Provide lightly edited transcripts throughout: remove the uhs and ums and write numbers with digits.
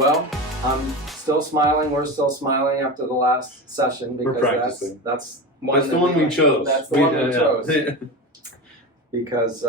Well, I'm still smiling. We're still smiling after the last session because We're practicing. that's the one we chose. That's the one we chose. Because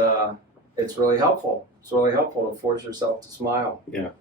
it's really helpful. It's really helpful to force yourself to smile. Yeah.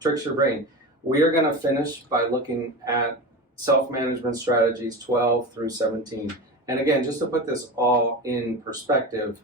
Tricks your brain. We are going to finish by looking at self-management strategies 12 through 17. And again, just to put this all in perspective,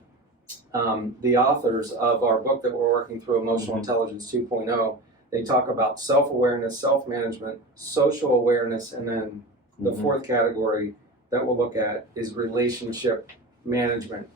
the authors of our book that we're working through, Emotional Intelligence 2.0, they talk about self-awareness, self-management, social awareness, and then the fourth category that we'll look at is relationship management.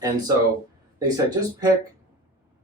And so they said just pick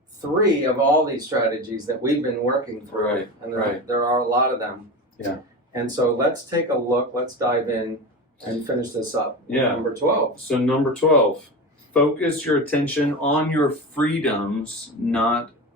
3 of all these strategies that we've been working through. Right, And right. there are a lot of them. Yeah. And so let's take a look, let's dive in and finish this up. Yeah. Number 12. So number 12, focus your attention on your freedoms,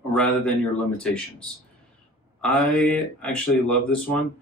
rather than your limitations. I actually love this one.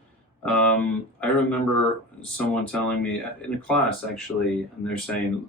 I remember someone telling me in a class actually, and they're saying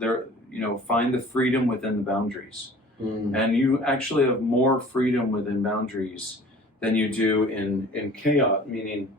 find the freedom within the boundaries. And you actually have more freedom within boundaries than you do in chaos, meaning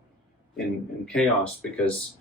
in chaos, because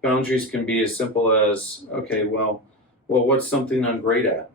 boundaries can be as simple as, okay, well, what's something I'm great at?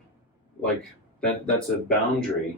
Like that's a boundary.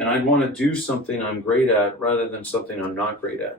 And I'd want to do something I'm great at rather than something I'm not great at.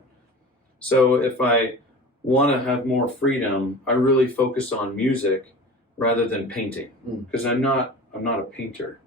So if I want to have more freedom, I really focus on music rather than painting, because I'm not a painter,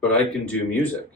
but I can do music,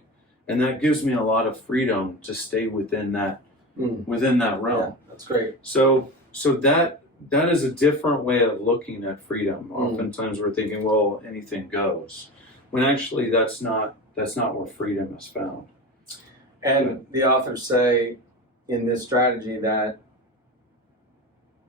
and that gives me a lot of freedom to stay within that realm. Yeah, that's great. So that is a different way of looking at freedom. Oftentimes we're thinking, well, anything goes, when actually that's not where freedom is found. And the authors say in this strategy that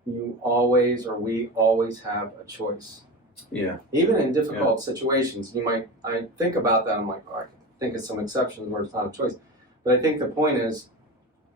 we always have a choice. Yeah. Even in difficult situations, I think about that, I'm like, I can think of some exceptions where it's not a choice. But I think the point is,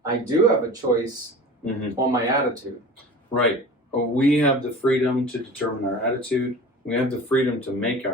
I do have a choice on my attitude. Right. We have the freedom to determine our attitude. We have the freedom to make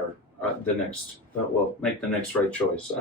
make the next right choice.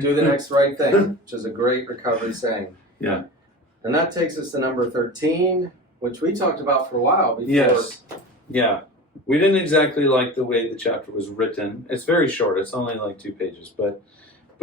Do the next right thing, which is a great recovery saying. Yeah. And that takes us to number 13, which we talked about for a while before. Yes. Yeah. We didn't exactly like the way the chapter was written. It's very short. It's only like 2 pages, but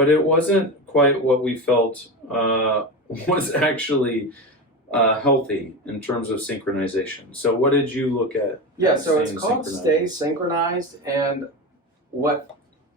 it wasn't quite what we felt was actually healthy in terms of synchronization. So what did you look at? Yeah, so it's called Stay Synchronized, and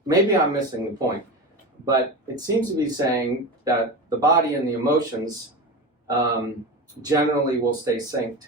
maybe I'm missing the point, but it seems to be saying that the body and the emotions generally will stay synced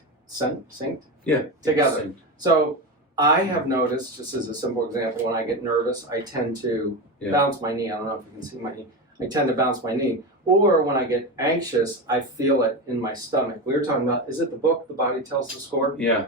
together. Synced. So I have noticed, just as a simple example, when I get nervous, I tend to bounce my knee. I don't know if you can see my knee. I tend to bounce my knee. Or when I get anxious, I feel it in my stomach. We were talking about, is it the book, The Body Tells the Score? Yeah.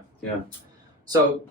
So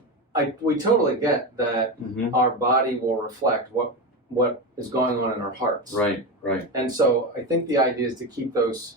we totally get that our body will reflect what is going on in our hearts. Right. And so I think the idea is to keep those,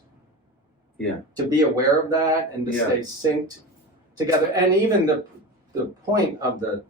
to be aware of that and to stay synced together. And even the point of the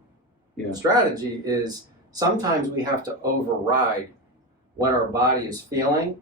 strategy is sometimes we have to override what our body is feeling,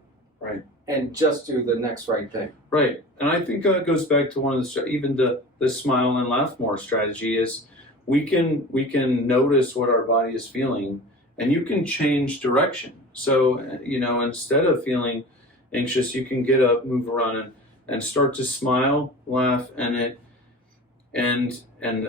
and just do the next right thing. Right, and I think that goes back to one of even the smile and laugh more strategy is we can notice what our body is feeling, and you can change direction. So instead of feeling anxious, you can get up, move around, and start to smile, laugh, and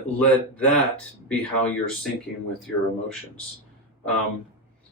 let that be how you're syncing with your emotions.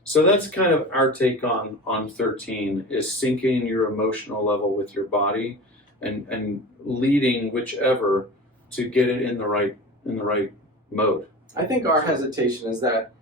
So that's kind of our take on 13, is syncing your emotional level with your body and leading whichever to get it in the right mode. I think our hesitation is that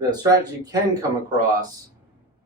the strategy can come across,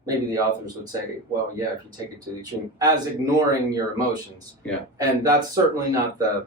maybe the authors would say, well, yeah, if you take it to the extreme, as ignoring your emotions. Yeah. And that's certainly not the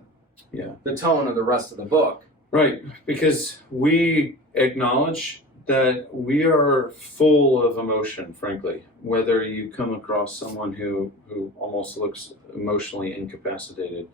tone of the rest of the book. Right, because we acknowledge that we are full of emotion, frankly. Whether you come across someone who almost looks emotionally incapacitated,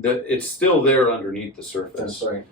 that it's still there underneath the surface. That's right.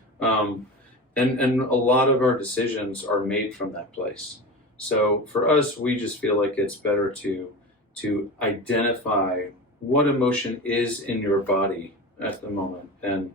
And a lot of our decisions are made from that place. So for us, we just feel like it's better to identify what emotion is in your body at the moment, and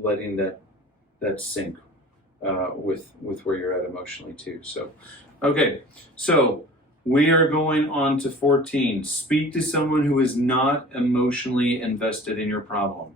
letting that sync with where you're at emotionally too. So, okay, so we are going on to 14. Speak to someone who is not emotionally invested in your problem.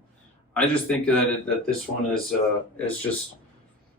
I just think that this one is just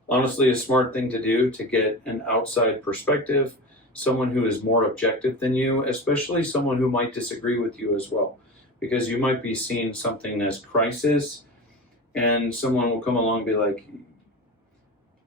honestly a smart thing to do, to get an outside perspective, someone who is more objective than you, especially someone who might disagree with you as well, because you might be seeing something as crisis, and someone will come along and be like,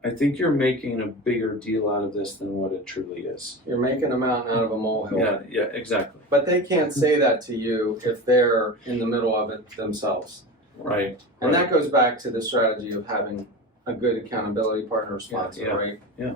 I think you're making a bigger deal out of this than what it truly is. You're making a mountain out of a molehill. Yeah, exactly. But they can't say that to you if they're in the middle of it themselves. Right. And that goes back to the strategy of having a good accountability partner sponsor, Yeah. right? Yeah.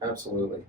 Absolutely.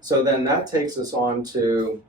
So then that takes us on to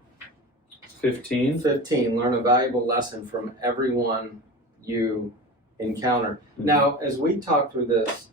15. 15. Learn a valuable lesson from everyone you encounter. Mhm. Now, as we talked through this,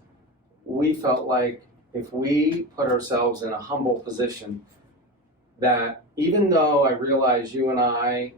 we felt like if we put ourselves in a humble position, that even though I realize you and I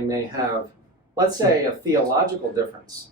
may have, let's say, a theological difference,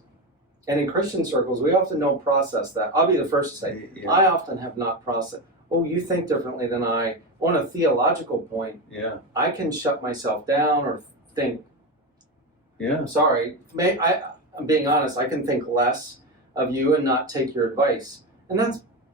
and in Christian circles, we often don't process that. I'll be the first to say, Yeah. I often have not processed, oh, you think differently than I. On a theological point, Yeah. I can shut myself down or think, Yeah. I'm sorry, I'm being honest, I can think less of you and not take your advice. And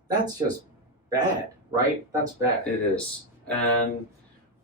that's just bad, right? That's bad. It is. And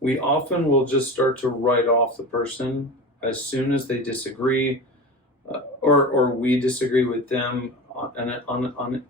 we often will just start to write off the person as soon as they disagree, or we disagree with them on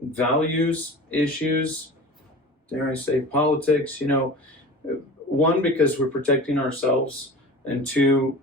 values, issues, dare I say, politics. One, because we're protecting ourselves, and two,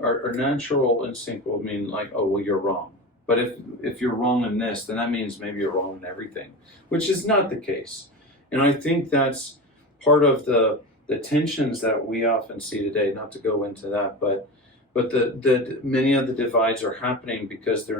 our natural instinct will mean like, oh, well, you're wrong. But if you're wrong in this, then that means maybe you're wrong in everything, which is not the case. And I think that's part of the tensions that we often see today. Not to go into that, but the many of the divides are happening because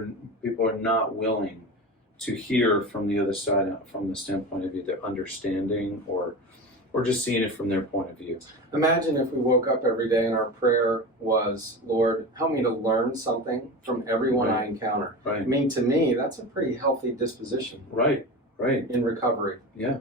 people are not willing to hear from the other side, from the standpoint of either understanding or just seeing it from their point of view. Imagine if we woke up every day and our prayer was, Lord, help me to learn something from everyone I encounter. Right. I mean, to me, that's a pretty healthy disposition. Right. In recovery. Yeah.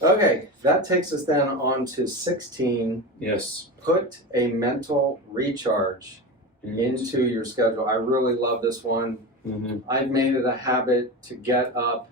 Okay, that takes us then on to 16. Yes. Put a mental recharge into your schedule. I really love this one. Mm-hmm. I've made it a habit to get up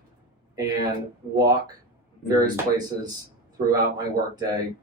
and walk various places throughout my workday.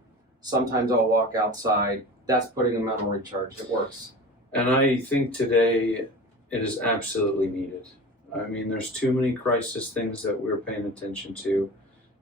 Sometimes I'll walk outside. That's putting a mental recharge. It works. And I think today it is absolutely needed. I mean, there's too many crisis things that we're paying attention to.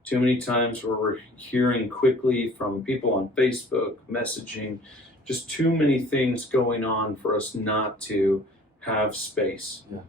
Too many times where we're hearing quickly from people on Facebook, messaging, just too many things going on for us not to have space. Yeah.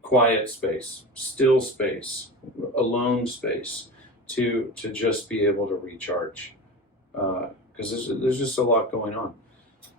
Quiet space, still space, alone space to just be able to recharge. Because there's just a lot going on.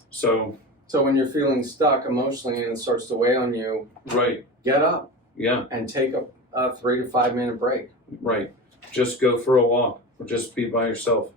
So when you're feeling stuck emotionally and it starts to weigh on you, right. Get up. Yeah. And take a 3 to 5 minute break. Right. Just go for a walk or just be by yourself.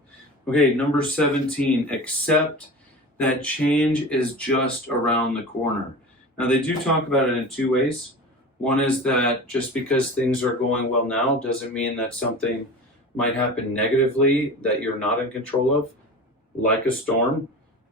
Okay, number 17, accept that change is just around the corner. Now, they do talk about it in two ways. One is that just because things are going well now doesn't mean that something might happen negatively that you're not in control of, like a storm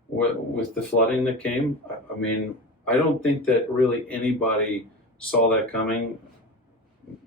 with the flooding that came. I mean, I don't think that really anybody saw that coming.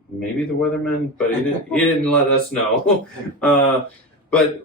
Maybe the weatherman, but he didn't let us know. But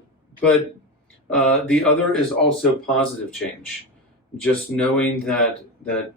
the other is also positive change. Just knowing that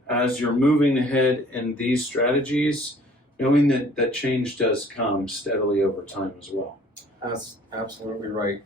as you're moving ahead in these strategies, knowing that change does come steadily over time as well. That's absolutely right.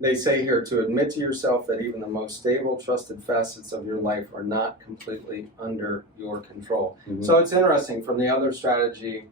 They say here to admit to yourself that even the most stable, trusted facets of your life are not completely under your control. Mm-hmm. So it's interesting from the other strategy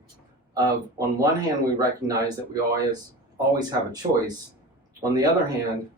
of, on one hand, we recognize that we always have a choice. On the other hand,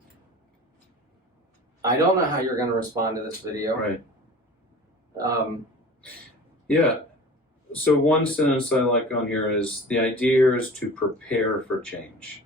I don't know how you're going to respond to this video. Right. Yeah. So one sentence I like on here is, the idea is to prepare for change.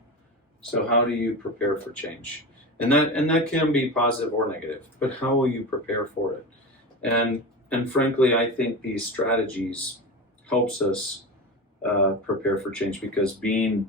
So how do you prepare for change? And that can be positive or negative, but how will you prepare for it? And frankly, I think these strategies helps us prepare for change, because being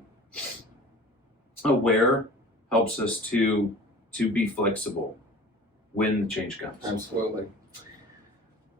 aware helps us to be flexible when the change comes. Absolutely.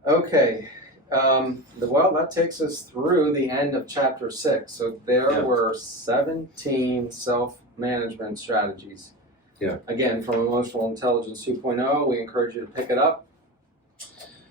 Okay. Well, that takes us through the end of chapter 6. So there were 17 self-management strategies. Yeah. Again, from Emotional Intelligence 2.0, we encourage you to pick it up.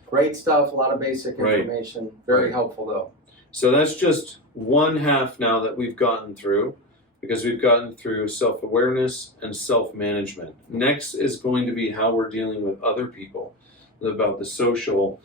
Great stuff, a lot of basic information. Very helpful, though. So that's just one half now that we've gotten through, because we've gotten through self-awareness and self-management. Next is going to be how we're dealing with other people, about the social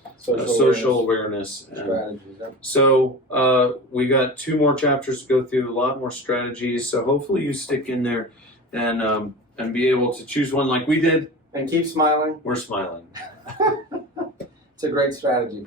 awareness strategies. So we got 2 more chapters to go through, a lot more strategies. So hopefully you stick in there and be able to choose one like we did. And keep smiling. We're smiling. It's a great strategy.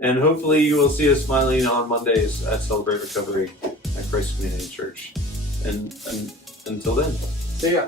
And hopefully you will see us smiling on Mondays at Celebrate Recovery at Christ Community Church. And until then. See ya.